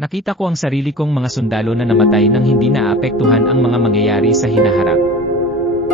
Nakita ko ang sarili kong mga sundalo na namatay nang hindi naapektuhan ang mga mangyayari sa hinaharap.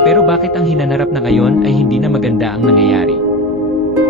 Pero bakit ang hinanarap na ngayon ay hindi na maganda ang nangyayari?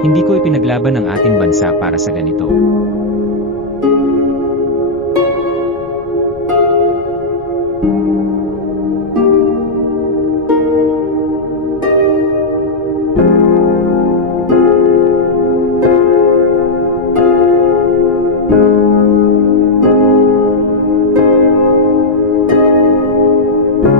Hindi ko ipinaglaban ang ating bansa para sa ganito.